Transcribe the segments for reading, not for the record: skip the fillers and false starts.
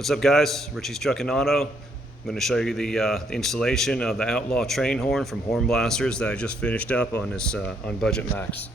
What's up, guys? Richie's Truck and Auto. I'm going to show you the installation of the Outlaw train horn from Horn Blasters that I just finished up on this on Budget Max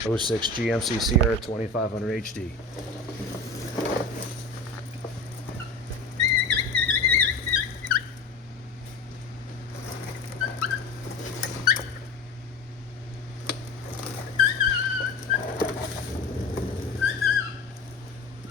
06 GMC Sierra 2500 HD.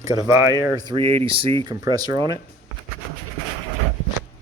Got a Viair 380C compressor on it.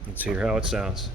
Let's hear how it sounds.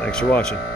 Thanks for watching.